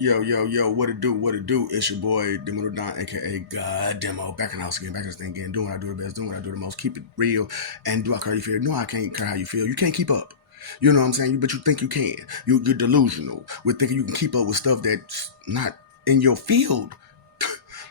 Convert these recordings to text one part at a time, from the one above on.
Yo, yo, yo, what it do? What it do? It's your boy, Demo Don, aka God Demo. Back in the house again, back in this thing again, doing what I do the best, doing what I do the most, keep it real. And do I care how you feel? No, I can't care how you feel. You can't keep up. You know what I'm saying? But you think you can. You're delusional with thinking you can keep up with stuff that's not in your field.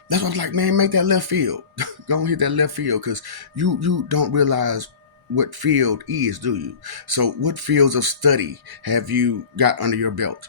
That's why I was like, man, make that left field. Go and hit that left field because you don't realize what field is, do you? So what fields of study have you got under your belt?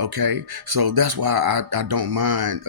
Okay, so that's why I don't mind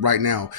right now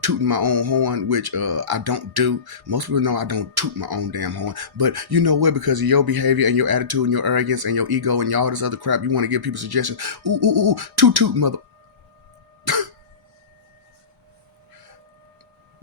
tooting my own horn, which I don't do. Most people know I don't toot my own damn horn, but you know what? Because of your behavior and your attitude and your arrogance and your ego and all this other crap, you want to give people suggestions. Ooh, ooh, ooh, toot toot, mother.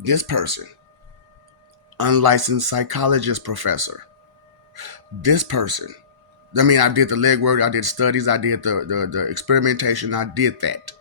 This person, unlicensed psychologist professor. This person, I mean, I did the legwork, I did studies, I did the experimentation, I did that.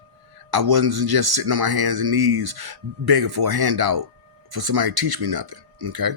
I wasn't just sitting on my hands and knees begging for a handout for somebody to teach me nothing. Okay.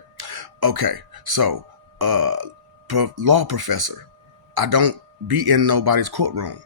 Okay. So, uh, law professor. I don't be in nobody's courtroom,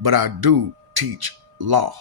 but I do teach law.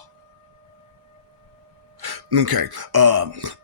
Okay.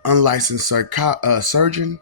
Unlicensed surgeon,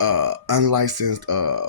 unlicensed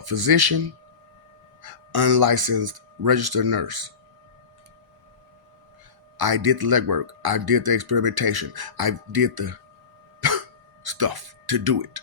physician, unlicensed registered nurse. I did the legwork. I did the experimentation. I did the stuff to do it.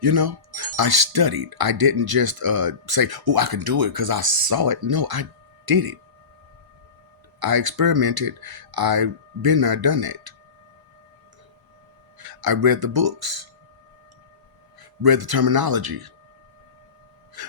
You know, I studied. I didn't just say, "Oh, I can do it" because I saw it. No, I did it. I experimented. I been there, done that. I read the books, read the terminology.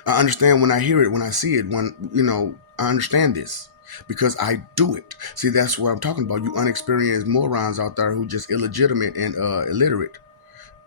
I understand when I hear it, when I see it, when I understand this because I do it. See, that's what I'm talking about. You unexperienced morons out there who just illegitimate and illiterate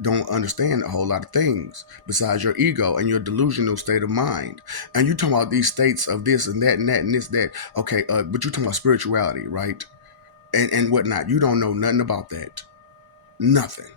don't understand a whole lot of things besides your ego and your delusional state of mind. And you talking about these states of this and that and that and this that. Okay, but you talking about spirituality, right? And whatnot. You don't know nothing about that. Nothing.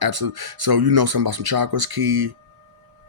Absolutely. So you know something about some chakras, key,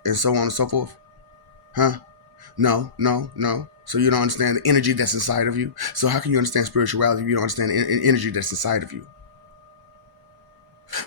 and so on and so forth, huh? No, no, no. So you don't understand the energy that's inside of you. So how can you understand spirituality if you don't understand the energy that's inside of you?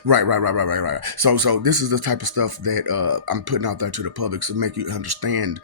Right, right, right, right, right, right. So this is the type of stuff that I'm putting out there to the public to make you understand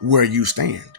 where you stand.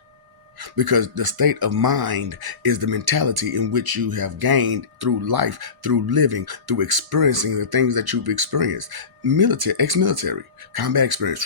Because the state of mind is the mentality in which you have gained through life, through living, through experiencing the things that you've experienced. Military, ex-military, combat experience,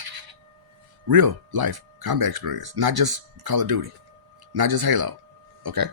real life combat experience, not just Call of Duty, not just Halo. Okay.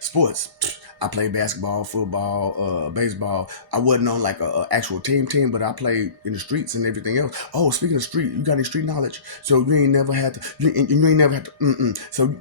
Sports. I played basketball, football, baseball. I wasn't on like a actual team, but I played in the streets and everything else. Oh, speaking of street, you got any street knowledge? So you ain't never had to. You ain't never had to. So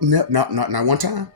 not one time.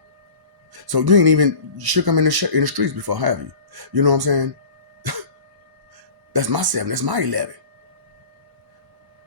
So you ain't even shook them in in the streets before, have you? You know what I'm saying? That's my seven. That's my 11.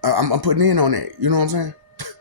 I'm putting in on that. You know what I'm saying?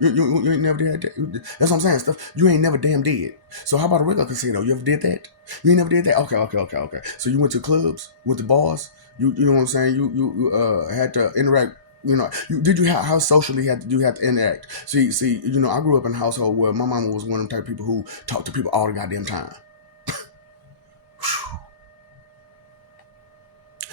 You ain't never did that. That's what I'm saying. Stuff you ain't never damn did. So how about a regular casino? You ever did that? You ain't never did that. Okay, okay, okay, okay. So you went to clubs, went to bars. You know what I'm saying? You had to interact. You know, did you how socially had you had to interact? See. I grew up in a household where my mama was one of them type of people who talked to people all the goddamn time.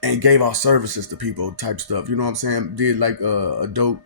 And gave out services to people type stuff. You know what I'm saying? Did like adult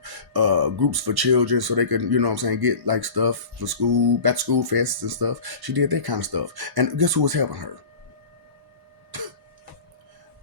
groups for children so they could, what I'm saying, get like stuff for school, back to school fests and stuff. She did that kind of stuff. And guess who was helping her?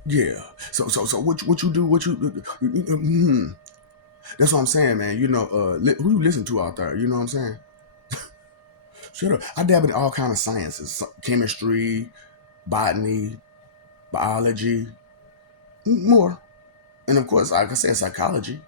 Yeah. So what you do? That's what I'm saying, man. Who you listen to out there? You know what I'm saying? Shut up. I dabble in all kind of sciences, chemistry, botany, biology, more, and of course, like I said, psychology.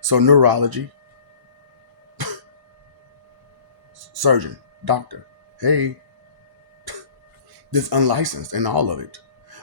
So neurology, surgeon, doctor. Hey, this unlicensed in all of it.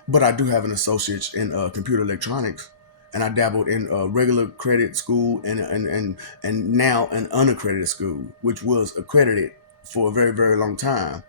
But I do have an associate in computer electronics, and I dabbled in regular credit school and now an unaccredited school, which was accredited for a very very long time.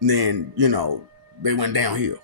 And then they went downhill,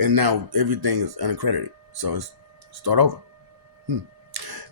and now everything is unaccredited. So it's start over. Hmm.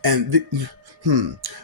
And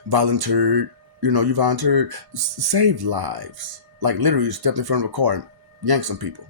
volunteered. You volunteered, saved lives. Like literally stepped in front of a car and yanked some people.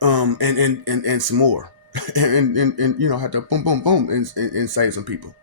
And some more. And had to boom boom boom and save some people.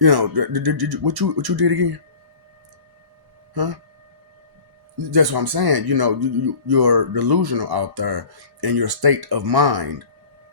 What you did again? Huh? That's what I'm saying. You're delusional out there in your state of mind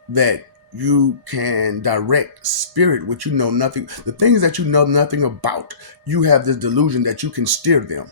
that you can direct spirit, which you know nothing. The things that you know nothing about, you have this delusion that you can steer them.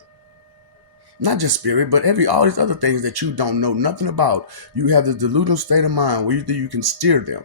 Not just spirit, but all these other things that you don't know nothing about. You have this delusional state of mind where you think you can steer them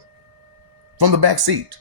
from the back seat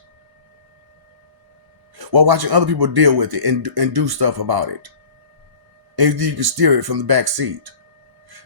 while watching other people deal with it and do stuff about it. And you can steer it from the back seat.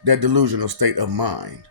That delusional state of mind.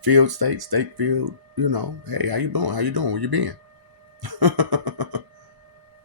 Field, state, field. Hey, how you doing? How you doing? Where you been?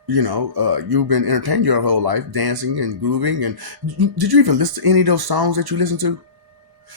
You've been entertained your whole life, dancing and grooving. And did you even listen to any of those songs that you listen to?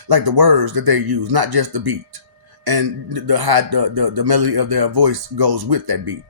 Like the words that they use, not just the beat, and the melody of their voice goes with that beat.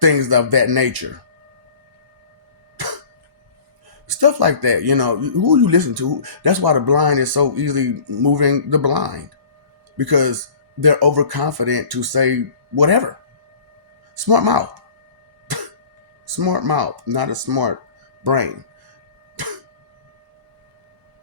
Things of that nature, stuff like that. Who you listen to. That's why the blind is so easily moving the blind, because they're overconfident to say whatever. Smart mouth, smart mouth, not a smart brain.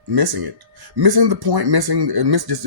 Missing it, missing the point, just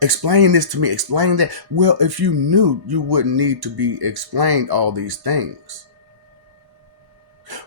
explain this to me, explain that. Well, if you knew, you wouldn't need to be explained all these things.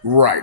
Right.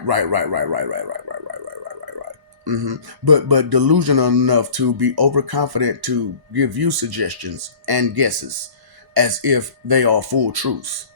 But delusional enough to be overconfident to give you suggestions and guesses as if they are full truths.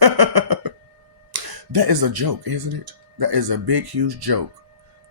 That is a joke, isn't it? That is a big, huge joke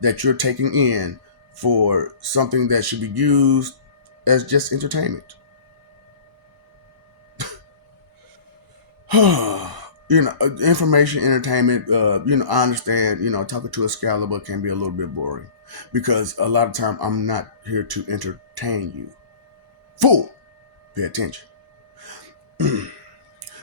that you're taking in for something that should be used as just entertainment. Information, entertainment. I understand. Talking to a scalable can be a little bit boring because a lot of time I'm not here to entertain you. Fool, pay attention.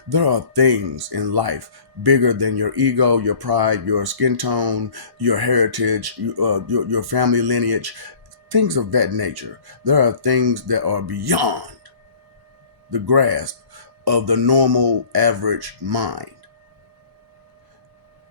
There are things in life bigger than your ego, your pride, your skin tone, your heritage, your family lineage, things of that nature. There are things that are beyond the grasp of the normal average mind.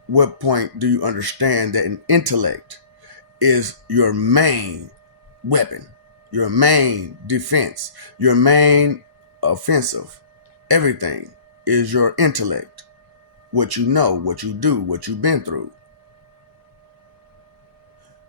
What point do you understand that an intellect is your main weapon, your main defense, your main offensive? Everything is your intellect. What you know, what you do, what you've been through.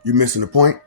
You missing the point?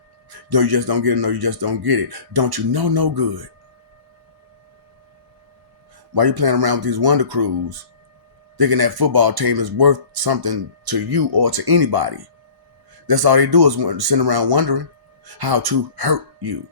No, you just don't get it. No, you just don't get it. Don't you know no good? Why you playing around with these wonder crews, thinking that football team is worth something to you or to anybody? That's all they do is sit around wondering how to hurt you.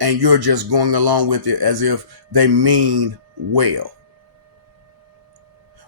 And you're just going along with it as if they mean well.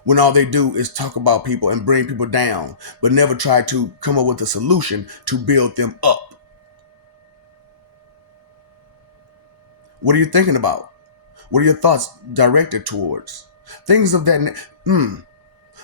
When all they do is talk about people and bring people down, but never try to come up with a solution to build them up. What are you thinking about? What are your thoughts directed towards? Things of that.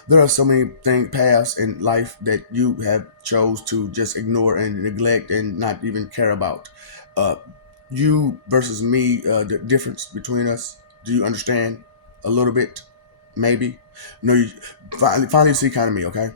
There are so many paths in life that you have chose to just ignore and neglect and not even care about. Uh, you versus me, the difference between us. Do you understand a little bit? Maybe. No, you finally see kind of me. Okay.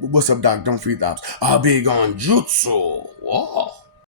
What's up, doc? Don't feed the ops. I'll be on jutsu. Whoa.